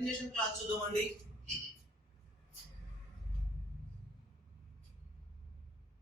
Continuation class చూద్దామండి.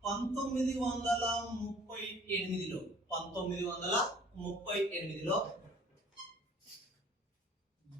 1938లో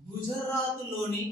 గుజరాత్లోని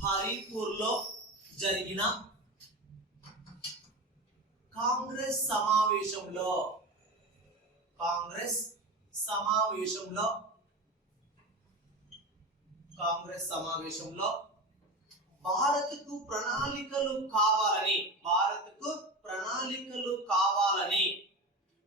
హరిపూర్లో జరిగిన కాంగ్రెస్ సమావేశంలో భారత్కు ప్రణాళికలు కావాలని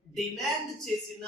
డిమాండ్ చేసిన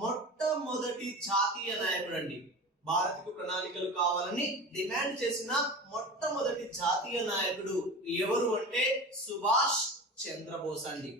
మొట్టమొదటి జాతీయ నాయకుడు అండి. భారత్కు ప్రణాళికలు కావాలని డిమాండ్ చేసిన మొట్టమొదటి జాతీయ నాయకుడు ఎవరు అంటే సుభాష్ చంద్రబోస్ అండి.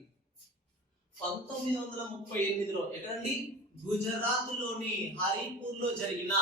1938లో ఎక్కడండి? గుజరాత్ లోని హరిపూర్లో జరిగిన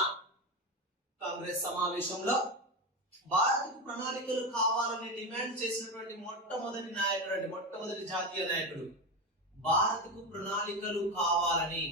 కాంగ్రెస్ సమావేశంలో భారత్కు ప్రణాళికలు కావాలని డిమాండ్ చేసినటువంటి మొట్టమొదటి జాతీయ నాయకుడు. భారత్కు ప్రణాళికలు కావాలని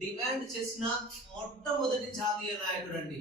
డిమాండ్ చేసిన మొట్టమొదటి జాతీయ నాయకుడు అండి.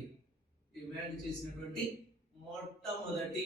మొట్టమొదటి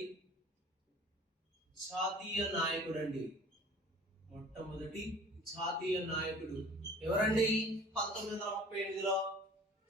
జాతీయ నాయకుడు ఎవరండి? 1938లో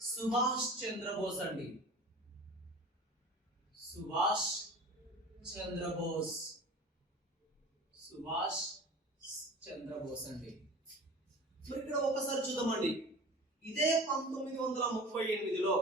సుభాష్ చంద్రబోస్ అండి. సుభాష్ చంద్రబోస్ అండి. మరి ఇక్కడ ఒకసారి చూద్దామండి. ఇదే 1938లో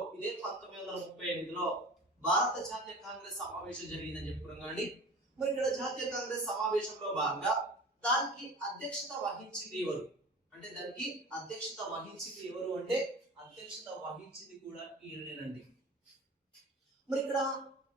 భారత జాతీయ కాంగ్రెస్ సమావేశం జరిగిందని చెప్పుకున్నాం కానీ మరి ఇక్కడ జాతీయ కాంగ్రెస్ సమావేశంలో భాగంగా దానికి అధ్యక్షత వహించింది ఎవరు అంటే అధ్యక్షత వహించింది కూడా ఈయనేనండి. మరి ఇక్కడ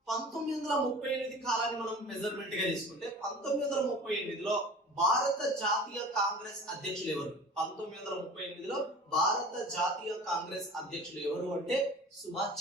1938 కాలాన్ని మనం మెజర్మెంట్ గా తీసుకుంటే 1938లో భారత జాతీయ కాంగ్రెస్ అధ్యక్షులు ఎవరు? 1938లో భారత జాతీయ కాంగ్రెస్ అధ్యక్షులు ఎవరు అంటే సుభాష్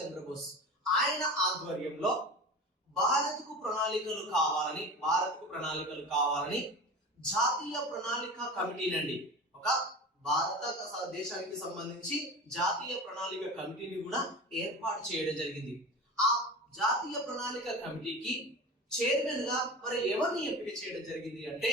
చంద్రబోస్. ఆయన ఆధ్వర్యంలో భారత్కు ప్రణాళికలు కావాలని జాతీయ ప్రణాళిక కమిటీనండి, ఒక భారత దేశానికి సంబంధించి జాతీయ ప్రణాళిక కమిటీని కూడా ఏర్పాటు చేయడం జరిగింది. ఆ జాతీయ ప్రణాళిక కమిటీకి చైర్మన్ గా మరి ఎవరిని ఎంపిక చేయడం జరిగింది అంటే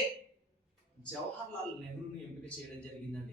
జవహర్లాల్ నెహ్రూని ఎంపిక చేయడం జరిగిందండి.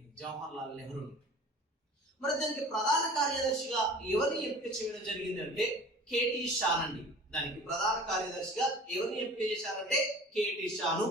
మరి దానికి ప్రధాన కార్యదర్శిగా ఎవరిని ఎంపిక చేయడం జరిగింది అంటే కేటీ షా అండి. దానికి ప్రధాన కార్యదర్శిగా ఎవరిని ఎంపిక చేశారంటే కేటీ షాను.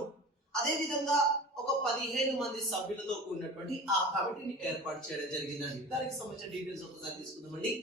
అదే విధంగా ఒక 15 మంది సభ్యులతో కూడినటువంటి ఆ కమిటీని ఏర్పాటు చేయడం జరిగిందండి. దానికి సంబంధించిన డీటెయిల్స్ ఒకసారి తీసుకుందామండి.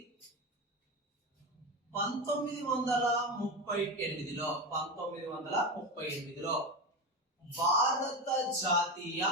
1938లో భారత జాతీయ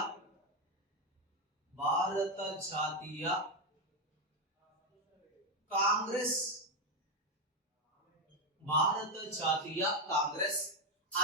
కాంగ్రెస్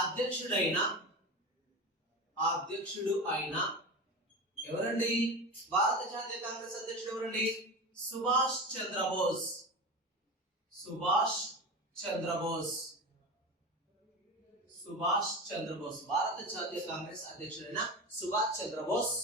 అధ్యక్షుడు అయిన ఎవరండి? భారత జాతీయ కాంగ్రెస్ అధ్యక్షుడు ఎవరండి? సుభాష్ చంద్రబోస్. భారత జాతీయ కాంగ్రెస్ అధ్యక్షుడైన సుభాష్ చంద్రబోస్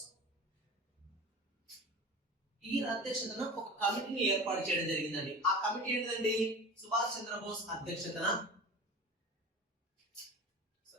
ఈ అధ్యక్షతన ఒక కమిటీని ఏర్పాటు చేయడం జరిగిందండి. ఆ కమిటీ ఏంటండి? సుభాష్ చంద్రబోస్ అధ్యక్షతన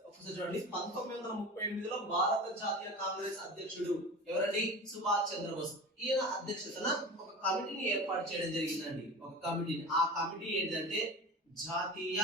ఒకసారి చూడండి. 1938లో భారత జాతీయ కాంగ్రెస్ అధ్యక్షుడు ఎవరండి? సుభాష్ చంద్రబోస్. ఈయన అధ్యక్షతన ఒక కమిటీని ఏర్పాటు చేయడం జరిగిందండి. ఆ కమిటీ ఏంటంటే జాతీయ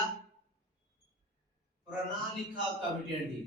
ప్రణాళిక కమిటీ అండి.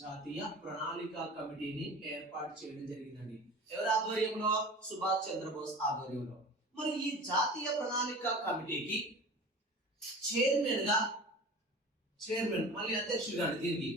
జాతీయ ప్రణాళిక కమిటీని ఏర్పాటు చేయడం జరిగిందండి. ఎవరి ఆధ్వర్యంలో? సుభాష్ చంద్రబోస్ ఆధ్వర్యంలో. మరి ఈ జాతీయ ప్రణాళిక కమిటీకి చైర్మన్ మళ్ళీ అధ్యక్షుడిగా తిరిగి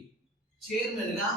చైర్మన్ గా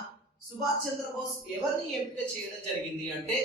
సుభాష్ చంద్రబోస్ ఎవరిని ఎంపిక చేయడం జరిగింది అంటే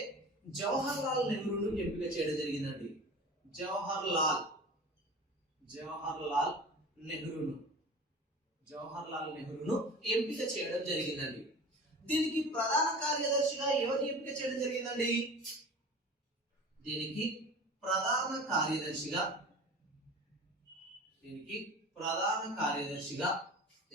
జవహర్లాల్ నెహ్రూను ఎంపిక చేయడం జరిగిందండి. జవహర్లాల్ నెహ్రూను ఎంపిక చేయడం జరిగిందండి. దీనికి ప్రధాన కార్యదర్శిగా ఎవరిని ఎంపిక చేయడం జరిగిందండి? దీనికి ప్రధాన కార్యదర్శిగా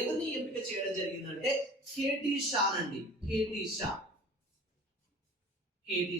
ఎవరిని ఎంపిక చేయడం జరిగిందంటే కేటీ షా అండి. కేటీ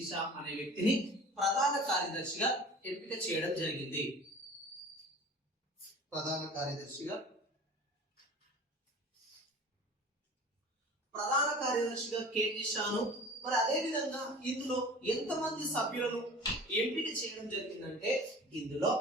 షా అనే వ్యక్తిని ప్రధాన కార్యదర్శిగా ఎంపిక చేయడం జరిగింది. ప్రధాన కార్యదర్శిగా కేటీ షాను. మరి అదే విధంగా ఇందులో ఎంతమంది సభ్యులను ఎంపిక చేయడం జరిగిందంటే ఇందులో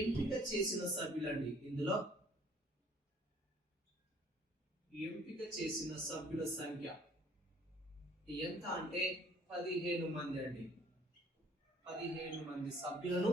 ఎంపిక చేసిన సభ్యులండి, సభ్యుల సంఖ్య ఎంత అంటే 15 మంది అండి. 15 మంది సభ్యులను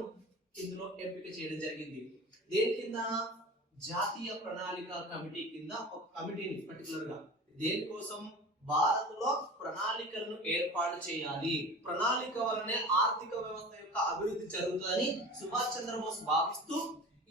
ఇందులో ఎంపిక చేయడం జరిగింది. దేని కింద? జాతీయ ప్రణాళిక కమిటీ కింద ఒక కమిటీని పర్టికులర్ గా దేనికోసం? భారత్లో ప్రణాళికలను ఏర్పాటు చేయాలి, ప్రణాళిక వల్లనే ఆర్థిక వ్యవస్థ యొక్క అభివృద్ధి జరుగుతుందని సుభాష్ చంద్రబోస్ భావిస్తూ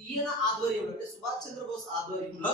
ఈయన ఆధ్వర్యంలో అంటే సుభాష్ చంద్రబోస్ ఆధ్వర్యంలో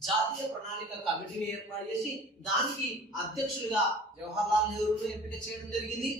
జాతీయ ప్రణాళిక కమిటీని ఏర్పాటు చేసి దానికి అధ్యక్షులుగా జవహర్లాల్ నెహ్రూను ఎంపిక చేయడం జరిగింది.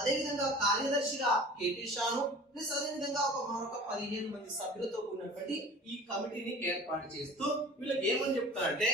అదేవిధంగా కార్యదర్శిగా కేటీ షాను ప్లస్ అదేవిధంగా మరొక 15 మంది సభ్యులతో కూడినటువంటి ఈ కమిటీని ఏర్పాటు చేస్తూ వీళ్ళకి ఏమని చెప్తారంటే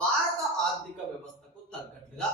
భారత ఆర్థిక వ్యవస్థకు తగ్గట్టుగా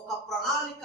ఒక ప్రణాళిక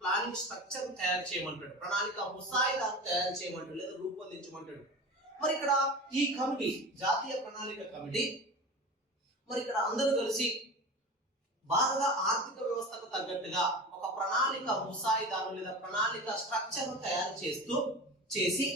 ప్లానింగ్ స్ట్రక్చర్ తయారు చేయమంటాడు, ప్రణాళిక ముసాయిదాను తయారు చేయమంటాడు లేదా రూపొందించమంటాడు. మరి ఇక్కడ ఈ కమిటీ జాతీయ ప్రణాళిక కమిటీ మరి ఇక్కడ అందరూ కలిసి భారత ఆర్థిక వ్యవస్థకు తగ్గట్టుగా ఒక ప్రణాళిక ముసాయిదాను లేదా ప్రణాళిక స్ట్రక్చర్ తయారు చేసి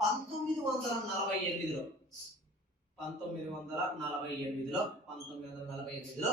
1948లో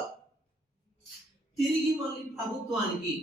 తిరిగి మళ్ళీ ప్రభుత్వానికి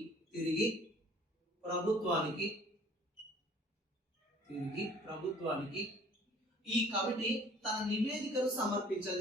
ఈ కమిటీ తన నివేదికను సమర్పించడం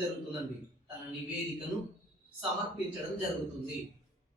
జరుగుతుంది.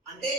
అంటే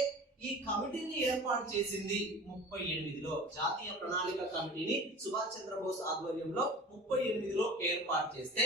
ఈ కమిటీని ఏర్పాటు చేసింది 38లో, జాతీయ ప్రణాళిక కమిటీని సుభాష్ చంద్రబోస్ ఆధ్వర్యంలో 38లో ఏర్పాటు చేస్తే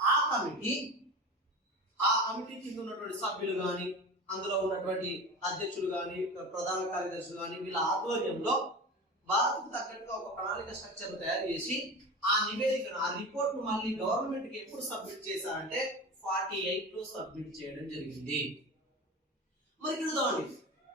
ఆ కమిటీ కింద ఉన్నటువంటి సభ్యులు కానీ అందులో ఉన్నటువంటి అధ్యక్షులు కానీ ప్రధాన కార్యదర్శులు కానీ వీళ్ళ ఆధ్వర్యంలో భారత్కు తగ్గట్టుగా ఒక ప్రణాళిక స్ట్రక్చర్ తయారు చేసి ఆ నివేదికను ఆ రిపోర్ట్ ను మళ్ళీ గవర్నమెంట్ కి ఎప్పుడు సబ్మిట్ చేశారంటే 48లో సబ్మిట్ చేయడం జరిగింది. మరి చూద్దామండి,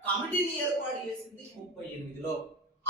కమిటీని ఏర్పాటు చేసింది 38లో,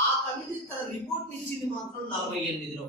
ఆ కమిటీ తన రిపోర్ట్ ఇచ్చింది మాత్రం 48లో.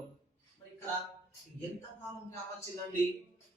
మరి ఇక్కడ ఎంత కాలం గ్యాప్ వచ్చిందండి?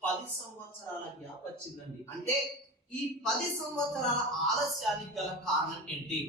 10 సంవత్సరాల గ్యాప్ వచ్చిందండి. అంటే ఈ 10 సంవత్సరాల ఆలస్యానికి గల కారణం ఏంటి?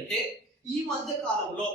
అంటే ఈ మధ్య కాలంలో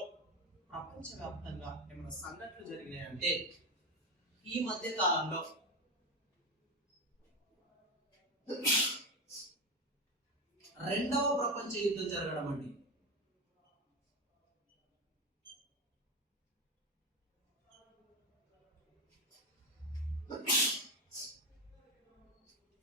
ప్రపంచవ్యాప్తంగా ఏమైనా సంఘటనలు జరిగినాయంటే ఈ మధ్య కాలంలో రెండవ ప్రపంచ యుద్ధం జరగడం అండి.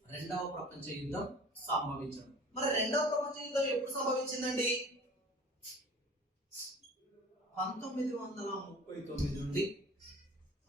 రెండవ ప్రపంచ యుద్ధం సంభవించడం. మరి రెండవ ప్రపంచ యుద్ధం ఎప్పుడు సంభవించిందండి? 1939 నుండి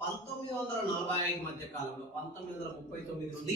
1945 మధ్య కాలంలో, 1939 నుండి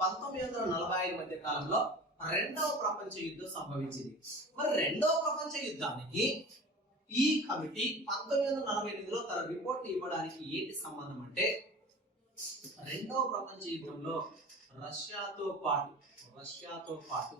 1945 మధ్య కాలంలో రెండవ ప్రపంచ యుద్ధం సంభవించింది. మరి రెండవ ప్రపంచ యుద్ధానికి ఈ కమిటీ 1948లో తన రిపోర్ట్ ఇవ్వడానికి ఏంటి సంబంధం అంటే, రెండవ ప్రపంచ యుద్ధంలో రష్యాతో పాటు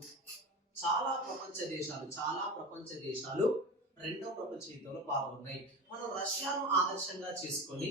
చాలా ప్రపంచ దేశాలు రెండవ ప్రపంచ యుద్ధంలో పాల్గొన్నాయి. మనం రష్యాను ఆదర్శంగా చేసుకొని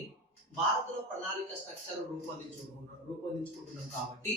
భారత్లో ప్రణాళిక స్ట్రక్చర్ రూపొందించుకుంటున్నాం కాబట్టి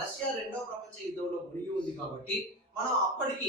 రష్యా రెండవ ప్రపంచ యుద్ధంలో మునిగి ఉంది కాబట్టి మనం అప్పటికి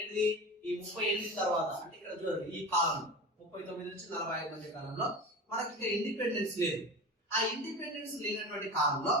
ఏంటిది ఈ 30 ఏళ్ళ తర్వాత అంటే ఇక్కడ చూడండి ఈ కాలం 39 నుంచి 45 మధ్య కాలంలో మనకి ఇంకా ఇండిపెండెన్స్ లేదు. ఆ ఇండిపెండెన్స్ లేనటువంటి కాలంలో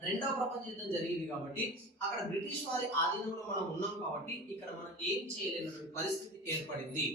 రెండవ ప్రపంచ యుద్ధం జరిగింది కాబట్టి అక్కడ బ్రిటిష్ వారి ఆధీనంలో మనం ఉన్నాం కాబట్టి ఇక్కడ మనం ఏం చేయలేనటువంటి పరిస్థితి ఏర్పడింది.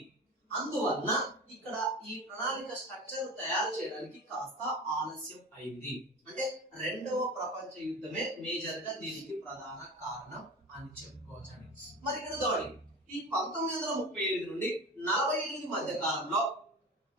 అందువలన ఇక్కడ ఈ ప్రణాళిక స్ట్రక్చర్ తయారు చేయడానికి కాస్త ఆలస్యం అయింది. అంటే రెండవ ప్రపంచ యుద్ధమే మేజర్ గా దీనికి ప్రధాన కారణం అని చెప్పుకోవచ్చండి. మరి ఇక్కడ చూడండి ఈ 1938 నుండి 48 మధ్య కాలంలో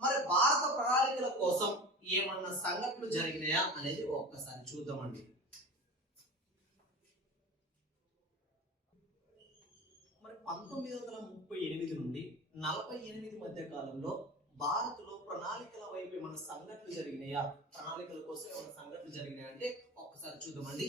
మరి భారత ప్రణాళికల కోసం ఏమన్నా సంఘటనలు జరిగినాయా అనేది ఒక్కసారి చూద్దామండి. మరి 1938 నుండి 48 మధ్య కాలంలో భారత్లో ప్రణాళికల వైపు ఏమన్నా సంఘటనలు జరిగినాయా, ప్రణాళికల కోసం ఏమన్నా సంఘటనలు జరిగినాయా అంటే ఒక్కసారి చూద్దామండి.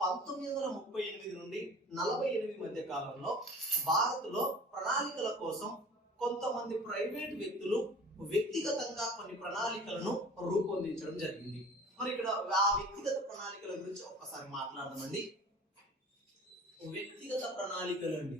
1938 నుండి 48 మధ్య కాలంలో భారత్లో ప్రణాళికల కోసం కొంతమంది ప్రైవేట్ వ్యక్తులు వ్యక్తిగతంగా కొన్ని ప్రణాళికలను రూపొందించడం జరిగింది. మరి ఇక్కడ ఆ వ్యక్తిగత ప్రణాళికల గురించి ఒక్కసారి మాట్లాడదామండి. వ్యక్తిగత ప్రణాళికలు అండి,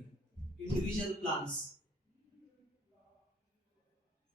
ఇండివిజువల్ ప్లాన్స్.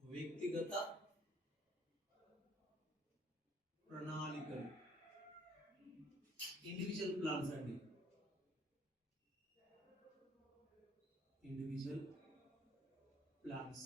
వ్యక్తిగత ప్రణాళికలు, ఇండివిజువల్ ప్లాన్స్ అండి, ఇండివిజువల్ ప్లాన్స్,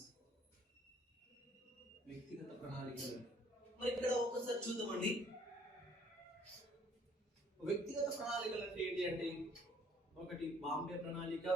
వ్యక్తిగత ప్రణాళికలు. మరి ఇక్కడ ఒకసారి చూద్దామండి. వ్యక్తిగత ప్రణాళికలు అంటే ఏంటి అంటే, ఒకటి బాంబే ప్రణాళిక,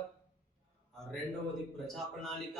రెండవది ప్రజా ప్రణాళిక,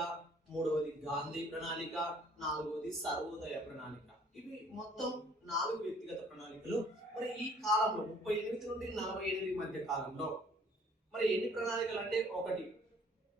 మూడవది గాంధీ ప్రణాళిక, నాలుగవది సర్వోదయ ప్రణాళిక. ఇవి మొత్తం 4 వ్యక్తిగత ప్రణాళికలు. మరి ఈ కాలంలో 38 నుండి 48 మధ్య కాలంలో మరి ఎన్ని ప్రణాళికలు అంటే, ఒకటి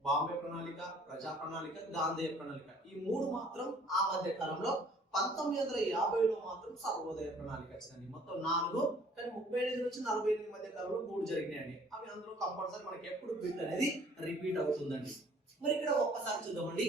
బాంబే ప్రణాళిక, ప్రజా ప్రణాళిక, గాంధీ ప్రణాళిక. ఈ 3 మాత్రం ఆ మధ్య కాలంలో 1950లో మాత్రం సర్వోదయ ప్రణాళిక వచ్చిందండి. మొత్తం 4, కానీ 38 నుంచి 48 మధ్య కాలంలో 3 జరిగినాయండి. అవి అందులో కంపల్సరీ మనకి ఎప్పుడు బిట్ అనేది రిపీట్ అవుతుందండి. మరి ఇక్కడ ఒక్కసారి చూద్దామండి,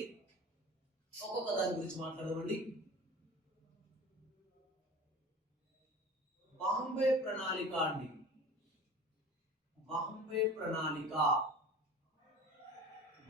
ఒక్కొక్క దాని గురించి మాట్లాడదామండి. బాంబే ప్రణాళిక అండి, బాంబే ప్రణాళిక,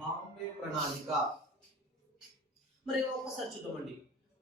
బాంబే ప్రణాళిక. మరి ఒక్కసారి చూద్దామండి,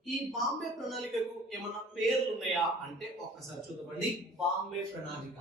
ఈ బాంబే ప్రణాళికకు ఏమన్నా పేర్లు ఉన్నాయా అంటే ఒక్కసారి చూద్దామండి. బాంబే ప్రణాళిక,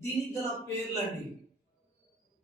దీనికి గల పేర్లు అండి,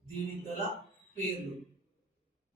దీనికి గల పేర్లు,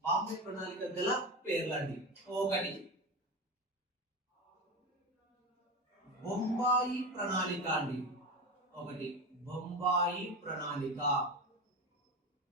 బాంబే ప్రణాళిక గల పేర్లు అండి. ఒకటి బొంబాయి ప్రణాళిక అండి, ఒకటి బొంబాయి ప్రణాళిక,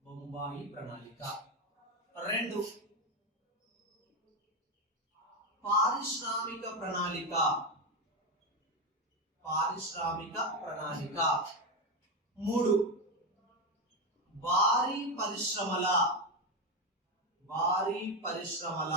బొంబాయి ప్రణాళిక. 2 పారిశ్రామిక ప్రణాళిక, పారిశ్రామిక ప్రణాళిక. 3 భారీ పరిశ్రమల, భారీ పరిశ్రమల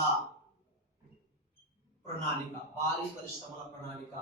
ప్రణాళిక, భారీ పరిశ్రమల ప్రణాళిక.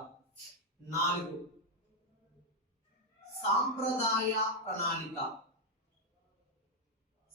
4 సాంప్రదాయ ప్రణాళిక,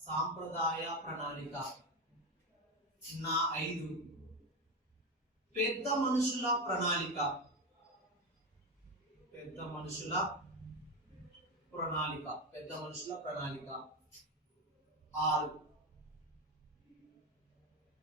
సాంప్రదాయ ప్రణాళిక. 5 పెద్ద మనుషుల ప్రణాళిక, పెద్ద మనుషుల ప్రణాళిక, పెద్ద మనుషుల ప్రణాళిక. 6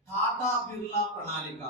టాటా బిర్లా ప్రణాళిక,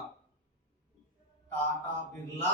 టాటా బిర్లా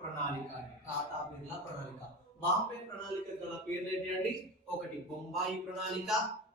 ప్రణాళిక, టాటా బిర్లా ప్రణాళిక. బాంబే ప్రణాళిక గల పేర్లు ఏంటి అండి? 1 బొంబాయి ప్రణాళిక,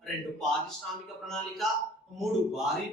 2 పారిశ్రామిక ప్రణాళిక, 3 భారీ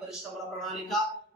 పరిశ్రమల ప్రణాళిక,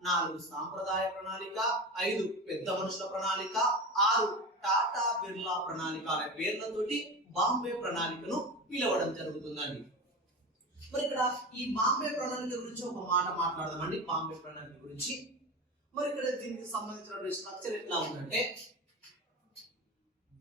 4 సాంప్రదాయ ప్రణాళిక, 5 పెద్ద మనుషుల ప్రణాళిక, 6 టాటా బిర్లా ప్రణాళిక అనే పేర్లతోటి బాంబే ప్రణాళికను పిలవడం జరుగుతుందండి. మరి ఇక్కడ ఈ బాంబే ప్రణాళిక గురించి ఒక మాట మాట్లాడదామండి. బాంబే ప్రణాళిక గురించి మరి ఇక్కడ దీనికి సంబంధించిన స్ట్రక్చర్ ఎట్లా ఉందంటే,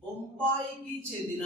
బొంబాయికి చెందిన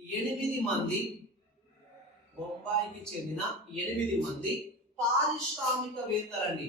8 మంది, బొంబాయికి చెందిన 8 మంది పారిశ్రామికవేత్తలండి.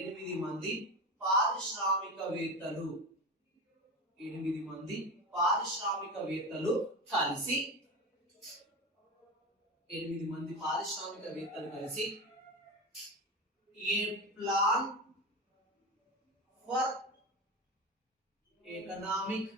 8 మంది పారిశ్రామికవేత్తలు, 8 మంది పారిశ్రామికవేత్తలు కలిసి, 8 మంది పారిశ్రామికవేత్తలు కలిసి a plan for economic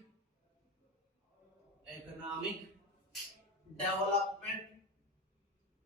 development,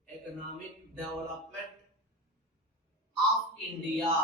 economic development of India,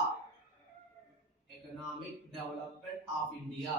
economic development of India.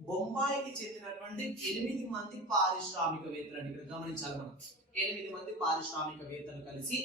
బొంబాయికి చెందినటువంటి 8 మంది పారిశ్రామికవేత్తలు, ఇక్కడ గమనించాలి మనం. 8 మంది పారిశ్రామికవేత్తలు కలిసి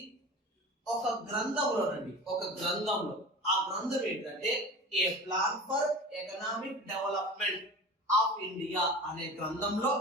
ఒక గ్రంథంలోనండి, ఒక గ్రంథంలో, ఆ గ్రంథం ఏంటంటే a plan for economic development of India అనే గ్రంథంలో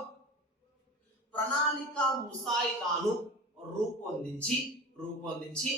ప్రణాళిక ముసాయిదాను రూపొందించి రూపొందించి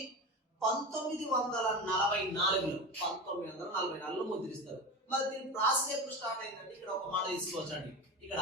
1944లో ముద్రిస్తారు. మరి దీని ప్రాసెస్ ఎప్పుడు స్టార్ట్ అయిందంటే ఇక్కడ ఒక మాట తీసుకోవచ్చండి. ఇక్కడ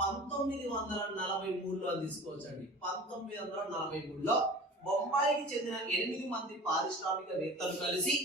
1943లో అని తీసుకోవచ్చండి. 1943లో బొంబాయికి చెందిన 8 మంది పారిశ్రామికవేత్తలు కలిసి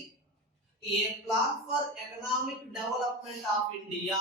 a plan for economic development of India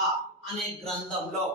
అనే గ్రంథంలో,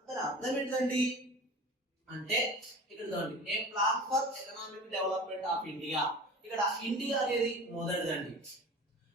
అంటే అర్థం ఏంటండి అంటే ఇక్కడ చూడండి, a plan for economic development of India. ఇక్కడ ఇండియా అనేది మొదటిదండి,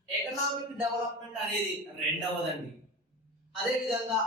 ఎకనామిక్ డెవలప్మెంట్ అనేది రెండవదండి, అదే విధంగా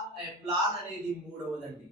ప్లాన్ అనేది మూడవదండి.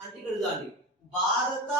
అంటే ఇక్కడ చూడండి, భారత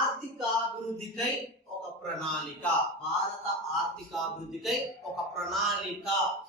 ఆర్థికాభివృద్ధికై ఒక ప్రణాళిక,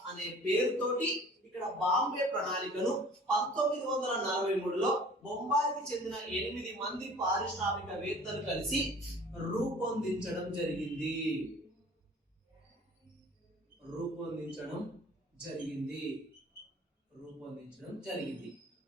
అనే పేరుతోటి ఇక్కడ బాంబే ప్రణాళికను 1943లో బొంబాయికి చెందిన 8 మంది పారిశ్రామికవేత్తలు కలిసి రూపొందించడం జరిగింది.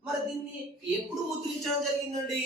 మరి దీన్ని ఎప్పుడు ముద్రించడం జరిగిందండి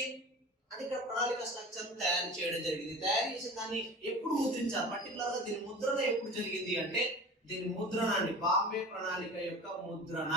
అంటే ఇక్కడ ప్రణాళిక స్ట్రక్చర్ తయారు చేయడం జరిగింది. తయారు చేసిన దాన్ని ఎప్పుడు ముద్రించారు, పర్టికులర్ గా దీని ముద్రణ ఎప్పుడు జరిగింది అంటే దీని ముద్రణ అండి, బాంబే ప్రణాళిక యొక్క ముద్రణ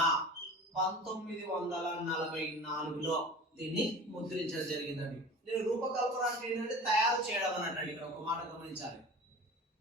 1944లో దీన్ని ముద్రించడం జరిగిందండి. దీని రూపకల్పన అంటే ఏంటంటే తయారు చేయడం అన్నట్టు. ఇక్కడ ఒక మాట గమనించాలి,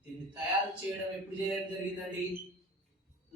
దీన్ని తయారు చేయడం ఎప్పుడు చేయడం జరిగిందండి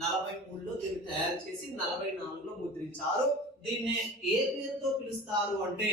43లో దీన్ని తయారు చేసి 44లో ముద్రించారు. దీన్ని ఏ పేరుతో పిలుస్తారు అంటే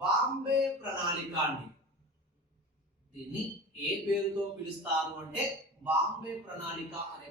బాంబే ప్రణాళిక అండి. దీన్ని ఏ పేరుతో పిలుస్తారు అంటే బాంబే ప్రణాళిక అనే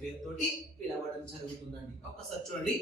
పేరుతోటి పిలవడం జరుగుతుందండి. ఒక్కసారి చూడండి,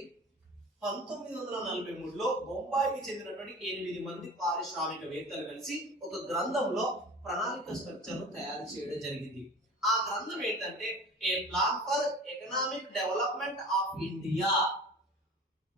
1943లో బొంబాయికి చెందినటువంటి 8 మంది పారిశ్రామికవేత్తలు కలిసి ఒక గ్రంథంలో ప్రణాళిక స్ట్రక్చర్ ను తయారు చేయడం జరిగింది. ఆ గ్రంథం ఏంటంటే a plan for economic development of India,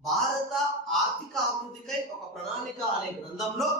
భారత ఆర్థిక అభివృద్ధికై ఒక ప్రణాళిక అనే గ్రంథంలో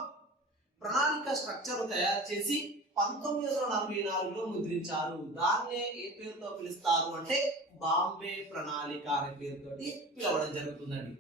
ప్రణాళిక స్ట్రక్చర్ తయారు చేసి 1944లో ముద్రించారు. దాన్నే ఏ పేరుతో పిలుస్తారు అంటే బాంబే ప్రణాళిక అనే పేరుతోటి పిలవడం జరుగుతుందండి.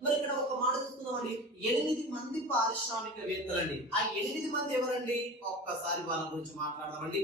మరి ఇక్కడ ఒక మాట చూస్తున్నామండి, 8 మంది పారిశ్రామికవేత్తలండి. ఆ 8 మంది ఎవరండి, ఒక్కసారి వాళ్ళ గురించి మాట్లాడదామండి.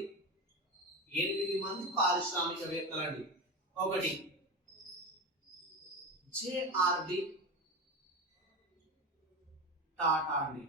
8 మంది పారిశ్రామికవేత్తలండి. ఒకటి జేఆర్డి టాటా అండి,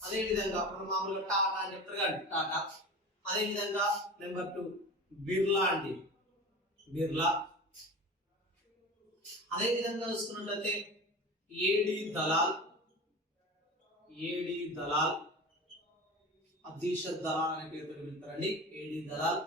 అదే విధంగా మనం మామూలుగా టాటా అని చెప్తారు కానీ టాటా. అదే విధంగా నెంబర్ 2 బిర్లా అండి, అదే విధంగా చూసుకున్నట్లయితే ఏడి దలాల్, అధీషత్ దలాల్ అనే పేరుతో పిలుస్తారండి, ఏడి దలాల్.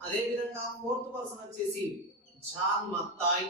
అదే విధంగా 4th పర్సన్ వచ్చేసి జాన్ మత్తాయ్.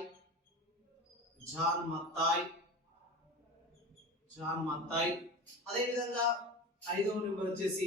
అదే విధంగా 5వ నెంబర్ వచ్చేసి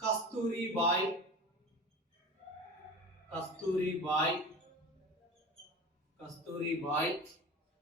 కస్తూరిబాయ్.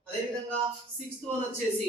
అదే విధంగా 6th వన్ వచ్చేసి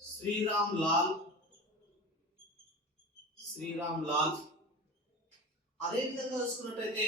శ్రీరామ్ లాల్. అదే విధంగా చూసుకున్నట్లయితే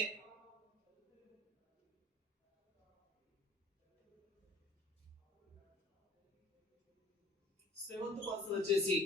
7th పర్సన్ వచ్చేసి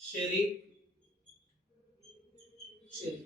షరీఫ్.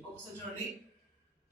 ఒకసారి చూడండి,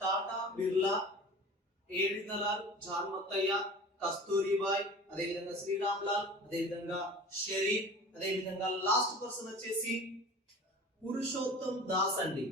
టాటా, బిర్లా, ఏడి దలాల్, జాన్ మత్తయ్య, కస్తూరిబాయ్, అదే విధంగా శ్రీరామ్ లాల్, అదే విధంగా షరీఫ్, అదే విధంగా లాస్ట్ పర్సన్ వచ్చేసి పురుషోత్తం దాస్ అండి,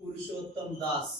పురుషోత్తం దాస్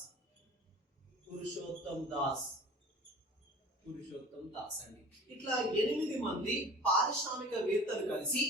అండి. ఇట్లా 8 మంది పారిశ్రామికవేత్తలు కలిసి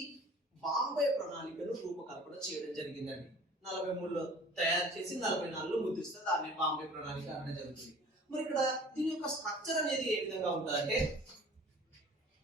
బాంబే ప్రణాళికను రూపకల్పన చేయడం జరిగిందండి. 43లో తయారు చేసి 44లో ముద్రిస్తే దాన్ని బాంబే ప్రణాళిక అనడం జరుగుతుంది. మరి ఇక్కడ దీని యొక్క స్ట్రక్చర్ అనేది ఏ విధంగా ఉంటుందంటే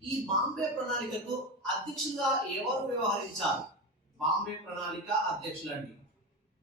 ఈ బాంబే ప్రణాళికకు అధ్యక్షులుగా ఎవరు వ్యవహరించారు, బాంబే ప్రణాళిక అధ్యక్షులు అండి,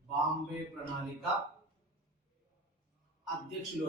బాంబే ప్రణాళిక అధ్యక్షులు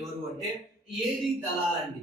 ఎవరు అంటే ఏడి దలాల్ అండి,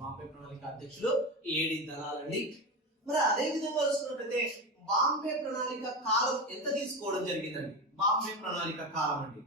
బాంబే ప్రణాళిక అధ్యక్షులు ఏడి దలాల్ అండి. మరి అదే విధంగా చూసుకున్నట్లయితే బాంబే ప్రణాళిక కాలం ఎంత తీసుకోవడం జరిగిందండి? బాంబే ప్రణాళిక కాలం అండి,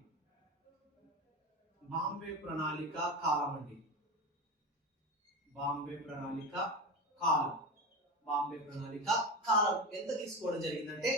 బాంబే ప్రణాళిక కాలం అండి, బాంబే ప్రణాళిక కాలం, బాంబే ప్రణాళిక కాలం ఎంత తీసుకోవడం జరిగిందంటే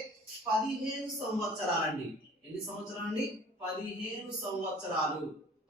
15 సంవత్సరాలండి. ఎన్ని సంవత్సరాలండి? 15 సంవత్సరాలు.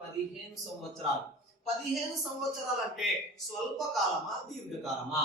15 సంవత్సరాలు. 15 సంవత్సరాలు అంటే స్వల్పకాలమా దీర్ఘకాలమా?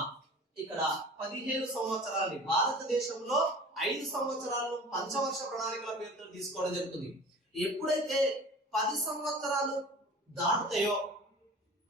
ఇక్కడ 15 సంవత్సరాలని భారతదేశంలో 5 సంవత్సరాలను పంచవర్ష ప్రణాళికల పేరుతో తీసుకోవడం జరుగుతుంది. ఎప్పుడైతే 10 సంవత్సరాలు దాటుతాయో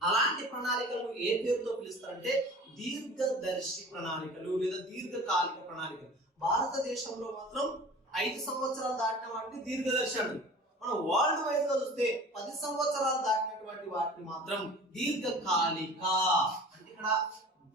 అలాంటి ప్రణాళికలను ఏ పేరుతో పిలుస్తారంటే దీర్ఘదర్శి ప్రణాళికలు లేదా దీర్ఘకాలిక ప్రణాళికలు. భారతదేశంలో మాత్రం 5 సంవత్సరాలు దాటిన వాటిని దీర్ఘదర్శి అంటారు. మనం వరల్డ్ వైడ్ గా చూస్తే 10 సంవత్సరాలు దాటినటువంటి వాటిని మాత్రం దీర్ఘకాలిక అంటే ఇక్కడ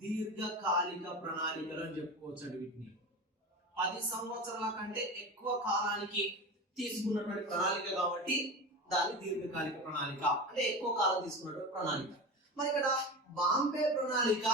దీర్ఘకాలిక ప్రణాళికలు అని చెప్పుకోవచ్చు అండి. వీటిని 10 సంవత్సరాల కంటే ఎక్కువ కాలానికి తీసుకున్నటువంటి ప్రణాళిక కాబట్టి దాన్ని దీర్ఘకాలిక ప్రణాళిక అంటే ఎక్కువ కాలం తీసుకున్నటువంటి ప్రణాళిక. మరి ఇక్కడ బాంబే ప్రణాళిక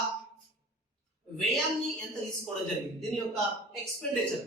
వ్యయాన్ని ఎంత తీసుకోవడం జరిగింది? దీని యొక్క ఎక్స్పెండిచర్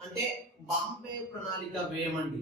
అంటే బాంబే ప్రణాళిక వ్యయం అండి,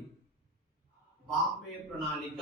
బాంబే ప్రణాళిక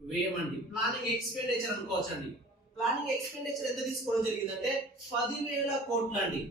వ్యయం అండి. ప్లానింగ్ ఎక్స్పెండిచర్ అనుకోవచ్చు అండి. ప్లానింగ్ ఎక్స్పెండిచర్ ఎంత తీసుకోవడం జరిగిందంటే 10,000 కోట్లు అండి,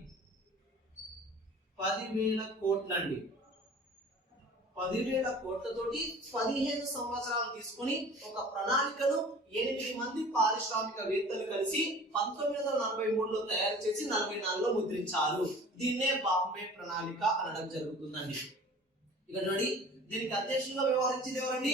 10,000 కోట్లు అండి. 10,000 కోట్లతోటి 15 సంవత్సరాలు తీసుకొని ఒక ప్రణాళికను 8 మంది పారిశ్రామికవేత్తలు కలిసి 1943లో తయారు చేసి 44లో ముద్రించారు. దీన్నే బాంబే ప్రణాళిక అనడం జరుగుతుందండి. ఇక చూడండి, దీనికి అధ్యక్షులుగా వ్యవహరించేది ఎవరండి?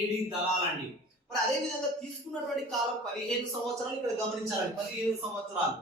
ఏడి దలాల్ అండి. మరి అదే విధంగా తీసుకున్నటువంటి కాలం 15 సంవత్సరాలు ఇక్కడ గమనించాలండి, 15 సంవత్సరాలు.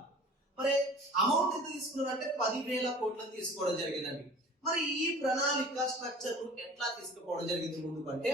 మరి అమౌంట్ ఎంత తీసుకున్నారంటే 10,000 కోట్లను తీసుకోవడం జరిగిందండి. మరి ఈ ప్రణాళిక స్ట్రక్చర్ ఎట్లా తీసుకుపోవడం జరిగింది ముందుకు అంటే,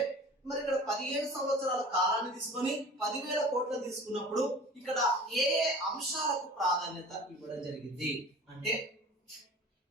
మరి ఇక్కడ 15 సంవత్సరాల కాలాన్ని తీసుకొని 10,000 కోట్లు తీసుకున్నప్పుడు ఇక్కడ ఏ అంశాలకు ప్రాధాన్యత ఇవ్వడం జరిగింది అంటే,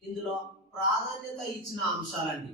ఇందులో ప్రాధాన్యత ఇచ్చిన అంశాలండి.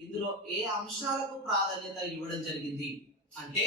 ఇందులో ఏ అంశాలకు ప్రాధాన్యత ఇవ్వడం జరిగింది అంటే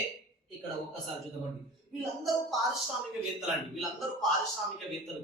ఇక్కడ ఒక్కసారి చూద్దామండి. వీళ్ళందరూ పారిశ్రామికవేత్తలండి, వీళ్ళందరూ పారిశ్రామికవేత్తలు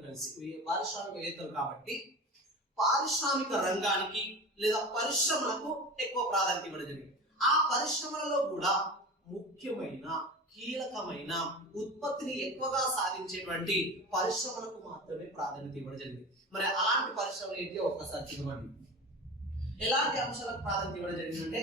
కాబట్టి పారిశ్రామిక రంగానికి లేదా పరిశ్రమలకు ఎక్కువ ప్రాధాన్యత ఇవ్వడం జరిగింది. ఆ పరిశ్రమలలో కూడా ముఖ్యమైన కీలకమైన ఉత్పత్తిని ఎక్కువగా సాధించేటువంటి పరిశ్రమలకు మాత్రమే ప్రాధాన్యత ఇవ్వడం జరిగింది. మరి అలాంటి పరిశ్రమలు ఏంటి ఒక్కసారి చూడండి. ఎలాంటి అంశాలకు ప్రాధాన్యత ఇవ్వడం జరిగిందంటే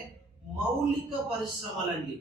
మౌలిక పరిశ్రమలండి,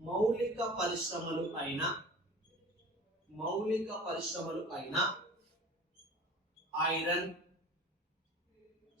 మౌలిక పరిశ్రమలు అయిన ఐరన్,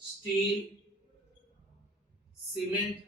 స్టీల్, సిమెంట్,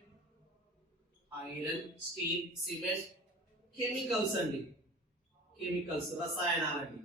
కెమికల్స్ అండి, కెమికల్స్ రసాయనాలండి,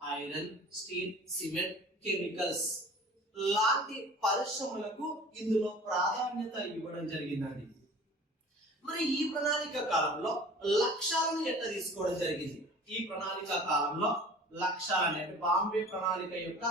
ఐరన్, స్టీల్, సిమెంట్, కెమికల్స్ లాంటి పరిశ్రమలకు ఇందులో ప్రాధాన్యత ఇవ్వడం జరిగిందండి. మరి ఈ ప్రణాళిక కాలంలో లక్ష్యాలను ఎట్లా తీసుకోవడం జరిగింది? ఈ ప్రణాళిక కాలంలో లక్ష్యాలని అంటే బాంబే ప్రణాళిక యొక్క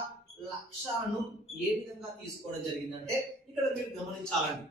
లక్ష్యాలను ఏ విధంగా తీసుకోవడం జరిగిందంటే ఇక్కడ మీరు గమనించాలండి.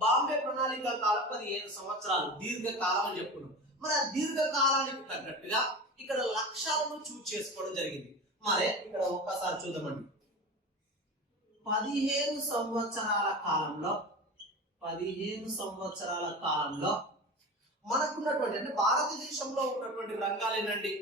బాంబే ప్రణాళిక కాలం 15 సంవత్సరాలు దీర్ఘకాలం అని చెప్పుకున్నాం. మరి ఆ దీర్ఘకాలానికి తగ్గట్టుగా ఇక్కడ లక్ష్యాలను చూస్ చేసుకోవడం జరిగింది. మరి ఇక్కడ ఒక్కసారి చూద్దామండి. 15 సంవత్సరాల కాలంలో మనకున్నటువంటి అంటే భారతదేశంలో ఉన్నటువంటి రంగాలు ఏంటండి?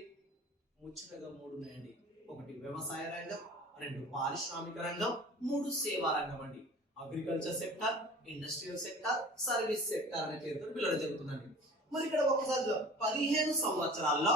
ముచ్చటగా 3 ఉన్నాయండి. 1 వ్యవసాయ రంగం, 2 పారిశ్రామిక రంగం, 3 సేవా రంగం అండి. Agriculture sector, industrial sector, service sector అనే పేరుతో పిలవడం జరుగుతుందండి. మరి ఇక్కడ ఒకసారి 15 సంవత్సరాల్లో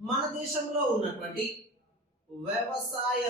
మన దేశంలో ఉన్నటువంటి వ్యవసాయ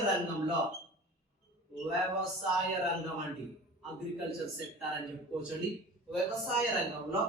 రంగం అండి, అగ్రికల్చర్ సెక్టర్ అని చెప్పుకోవచ్చండి. వ్యవసాయ రంగంలో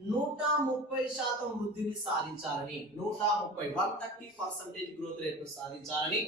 130% వృద్ధిని సాధించాలని, 130% గ్రోత్ రేట్ సాధించాలని.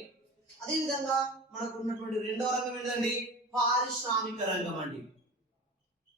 అదే విధంగా మనకు ఉన్నటువంటి రెండవ రంగం ఏంటండి? పారిశ్రామిక రంగం అండి.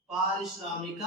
పారిశ్రామిక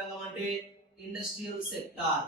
రంగం అంటే ఇండస్ట్రియల్ సెక్టార్.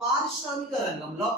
పారిశ్రామిక రంగంలో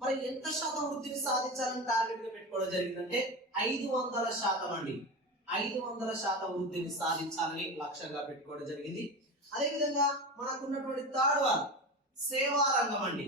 మరి ఎంత శాతం వృద్ధిని సాధించాలని టార్గెట్ గా పెట్టుకోవడం జరిగిందంటే 500% అండి. 500% వృద్ధిని సాధించాలని లక్ష్యంగా పెట్టుకోవడం జరిగింది. అదే విధంగా మనకున్నటువంటి థర్డ్ వన్ సేవా రంగం అండి.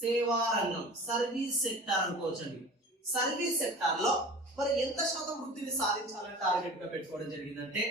సేవా రంగం, సర్వీస్ సెక్టార్ అనుకోవచ్చండి. సర్వీస్ సెక్టార్ లో మరి ఎంత శాతం వృద్ధిని సాధించాలని టార్గెట్ గా పెట్టుకోవడం జరిగిందంటే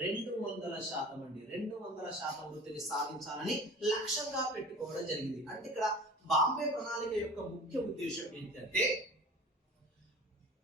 200% అండి. 200% వృద్ధిని సాధించాలని లక్ష్యంగా పెట్టుకోవడం జరిగింది. అంటే ఇక్కడ బాంబే ప్రణాళిక యొక్క ముఖ్య ఉద్దేశం ఏంటంటే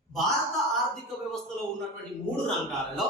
భారత ఆర్థిక వ్యవస్థలో ఉన్నటువంటి 3 రంగాలలో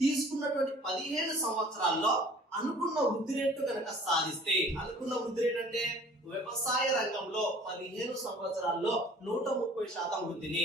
తీసుకున్నటువంటి 15 సంవత్సరాల్లో అనుకున్న వృద్ధి రేటు కనుక సాధిస్తే, అనుకున్న వృద్ధి రేటు అంటే వ్యవసాయ రంగంలో 15 సంవత్సరాల్లో 130% వృద్ధిని,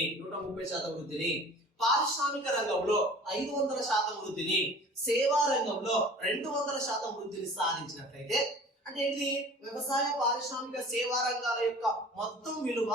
పారిశ్రామిక రంగంలో 500% వృద్ధిని, సేవా రంగంలో 200% వృద్ధిని సాధించినట్లయితే, అంటే ఏంటి, వ్యవసాయ పారిశ్రామిక సేవా రంగాల యొక్క మొత్తం విలువ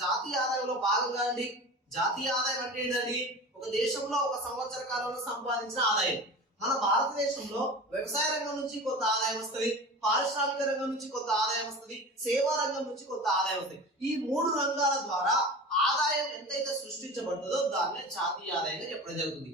జాతీయ ఆదాయంలో భాగంగా అండి. జాతీయ ఆదాయం అంటే ఏంటండి, ఒక దేశంలో ఒక సంవత్సర కాలంలో సంపాదించిన ఆదాయం. మన భారతదేశంలో వ్యవసాయ రంగం నుంచి కొంత ఆదాయం వస్తుంది, పారిశ్రామిక రంగం నుంచి కొంత ఆదాయం వస్తుంది, సేవా రంగం నుంచి కొంత ఆదాయం వస్తుంది. ఈ 3 రంగాల ద్వారా ఆదాయం ఎంతైతే సృష్టించబడుతుందో దాన్నే జాతీయ ఆదాయంగా చెప్పడం జరుగుతుంది.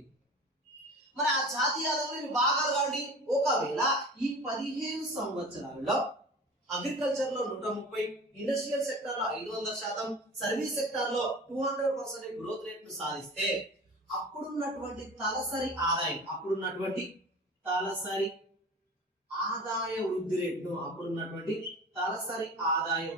మరి ఆ జాతీయ ఆదాయంలో ఇవి భాగాలు కావండి. ఒకవేళ ఈ 15 సంవత్సరాల్లో అగ్రికల్చర్ లో 130, ఇండస్ట్రియల్ సెక్టర్ లో 500%, సర్వీస్ సెక్టర్ లో 200% గ్రోత్ రేట్ ను సాధిస్తే అప్పుడున్నటువంటి తలసరి ఆదాయ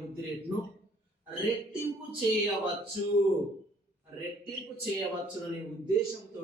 వృద్ధి రేటును రెట్టింపు చేయవచ్చు అనే ఉద్దేశంతో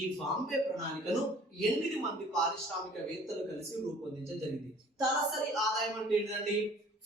ఈ బాంబే ప్రణాళికను 8 మంది పారిశ్రామికవేత్తలు కలిసి రూపొందించడం జరిగింది. తలసరి ఆదాయం అంటే ఏంటండి,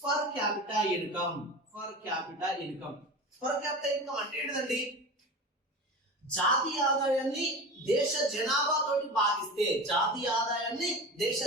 ఫర్ క్యాపిటా ఇన్కమ్ అంటే ఏంటండి, జాతీయ ఆదాయాన్ని దేశ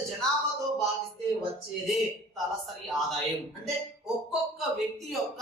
జనాభాతో భాగిస్తే వచ్చేదే తలసరి ఆదాయం. అంటే ఒక్కొక్క వ్యక్తి యొక్క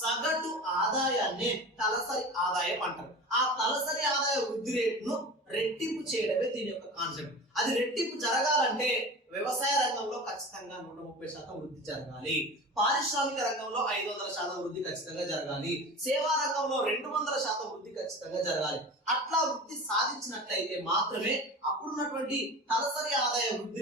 సగటు ఆదాయాన్ని తలసరి ఆదాయం అంటారు. ఆ తలసరి ఆదాయ వృద్ధి రేటును రెట్టింపు చేయడమే దీని యొక్క కాన్సెప్ట్. అది రెట్టింపు జరగాలంటే వ్యవసాయ రంగంలో ఖచ్చితంగా 130% వృద్ధి జరగాలి, పారిశ్రామిక రంగంలో 500% వృద్ధి ఖచ్చితంగా జరగాలి, సేవా రంగంలో 200% వృద్ధి ఖచ్చితంగా జరగాలి. అట్లా వృద్ధి సాధించినట్లయితే మాత్రమే అప్పుడున్నటువంటి తలసరి ఆదాయ వృద్ధి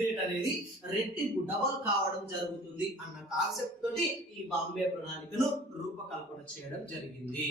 రేట్ అనేది రెట్టింపు డబల్ కావడం జరుగుతుంది అన్న కాన్సెప్ట్ తోటి ఈ బాంబే ప్రణాళికను రూపకల్పన చేయడం జరిగింది.